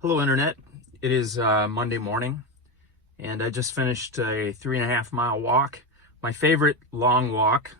Hello, Internet. It is Monday morning, and I just finished a 3.5 mile walk. My favorite long walk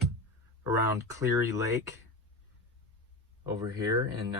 around Cleary Lake over here in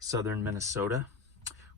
southern Minnesota.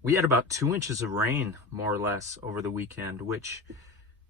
We had about 2 inches of rain, more or less, over the weekend, which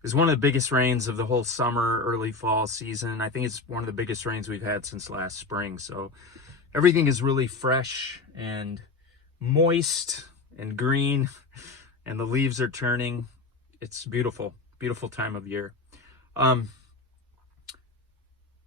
is one of the biggest rains of the whole summer, early fall season. I think it's one of the biggest rains we've had since last spring. So everything is really fresh and moist and green, and the leaves are turning. It's beautiful, beautiful time of year. Um,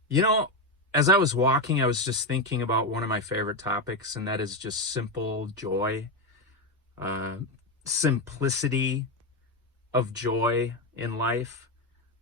you know, as I was walking, I was just thinking about one of my favorite topics, and that is just simple joy, uh, simplicity of joy in life.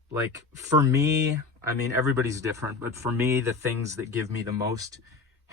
Like for me, I mean, everybody's different, but for me, the things that give me the most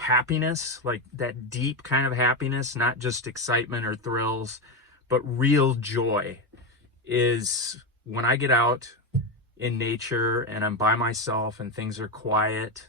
happiness, like that deep kind of happiness, not just excitement or thrills, but real joy, is when I get out in nature and I'm by myself and things are quiet.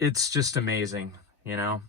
It's just amazing, you know?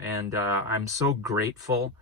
And I'm so grateful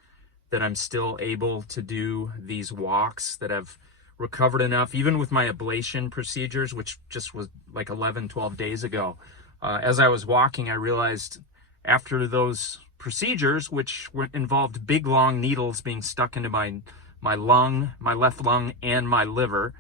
that I'm still able to do these walks, that I've recovered enough, even with my ablation procedures, which just was like 11, 12 days ago. As I was walking, I realized after those procedures, which involved big, long needles being stuck into my lung, my left lung, and my liver,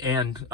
and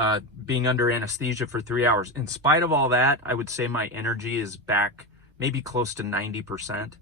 being under anesthesia for 3 hours. In spite of all that, I would say my energy is back maybe close to 90%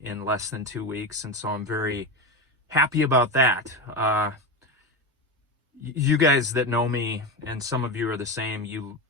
in less than 2 weeks. And so I'm very happy about that. You guys that know me, and some of you are the same, you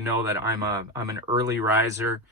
know that I'm an early riser.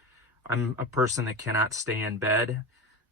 I'm a person that cannot stay in bed,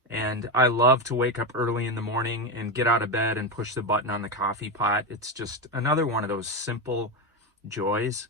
and I love to wake up early in the morning and get out of bed and push the button on the coffee pot. It's just another one of those simple joys.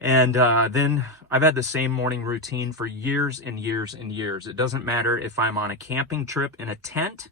And then I've had the same morning routine for years and years and years. It doesn't matter if I'm on a camping trip in a tent.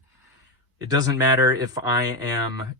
It doesn't matter if I am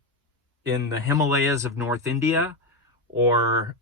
in the Himalayas of North India, or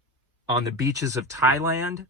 on the beaches of Thailand,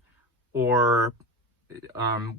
or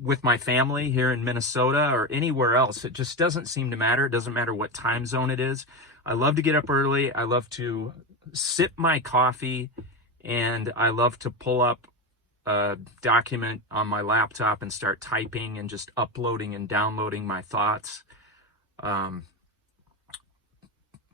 with my family here in Minnesota, or anywhere else. It just doesn't seem to matter. It doesn't matter what time zone it is. I love to get up early. I love to sip my coffee, and I love to pull up a document on my laptop and start typing and just uploading and downloading my thoughts.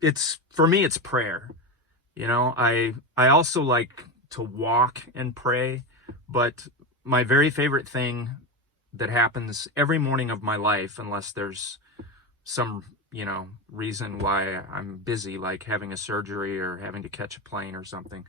It's, for me, it's prayer. You know, I also like to walk and pray, but my very favorite thing that happens every morning of my life, unless there's some, reason why I'm busy, like having a surgery or having to catch a plane or something,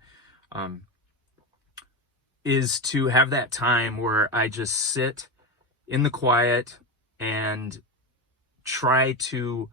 is to have that time where I just sit in the quiet and try to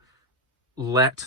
let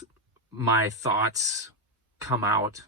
my thoughts come out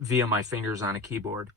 via my fingers on a keyboard.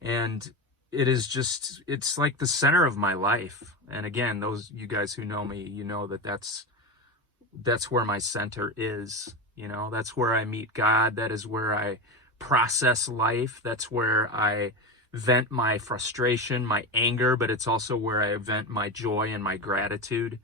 And it's like the center of my life. And again, those you guys who know me, you know that that's where my center is. That's where I meet God. That is where I process life. That's where I vent my frustration, my anger, but it's also where I vent my joy and my gratitude.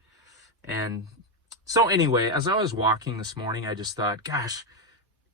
And so anyway, as I was walking this morning, I just thought, gosh,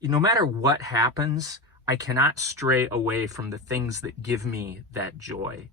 no matter what happens, I cannot stray away from the things that give me that joy.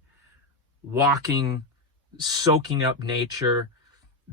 Walking, soaking up nature,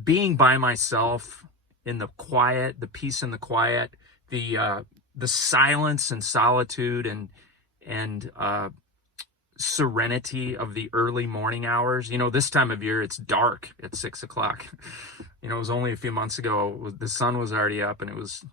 being by myself in the quiet, the peace and the quiet, the silence and solitude and serenity of the early morning hours. This time of year, it's dark at 6 o'clock. It was only a few months ago, the sun was already up and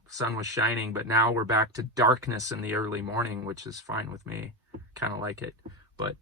sun was shining, but now we're back to darkness in the early morning, which is fine with me. Kind of like it. But,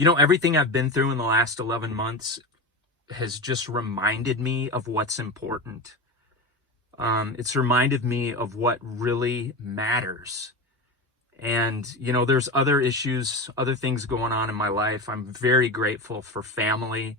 everything I've been through in the last 11 months has just reminded me of what's important. It's reminded me of what really matters. And, there's other issues, other things going on in my life. I'm very grateful for family.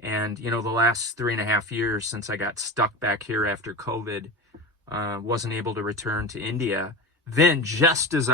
And, the last 3.5 years since I got stuck back here after COVID, wasn't able to return to India. Then just as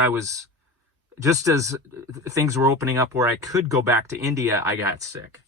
things were opening up where I could go back to India, I got sick.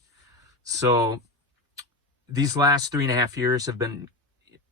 So these last 3.5 years have been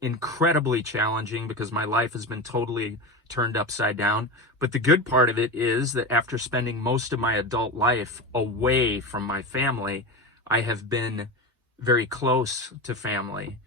incredibly challenging because my life has been totally turned upside down. But the good part of it is that after spending most of my adult life away from my family, I have been very close to family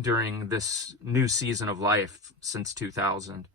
during this new season of life since 2000.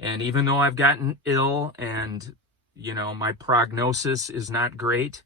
And even though I've gotten ill and, you know, my prognosis is not great,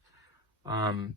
I'm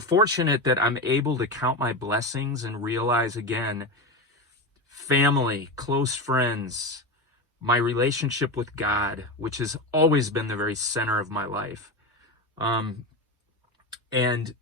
fortunate that I'm able to count my blessings and realize again, family, close friends, my relationship with God, which has always been the very center of my life, and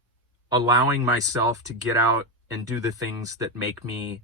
allowing myself to get out and do the things that make me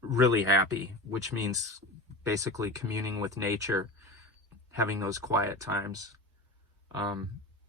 really happy, which means basically communing with nature, having those quiet times.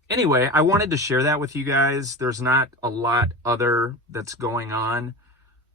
Anyway, I wanted to share that with you guys. There's not a lot other that's going on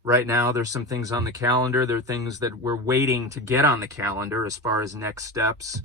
right now. There's some things on the calendar. There are things that we're waiting to get on the calendar as far as next steps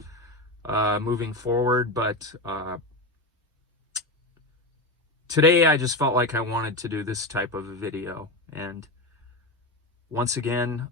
moving forward. But today I just felt like I wanted to do this type of a video. And once again,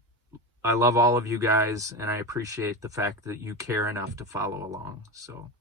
I love all of you guys, and I appreciate the fact that you care enough to follow along. So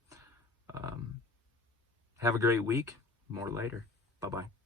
have a great week. More later. Bye-bye.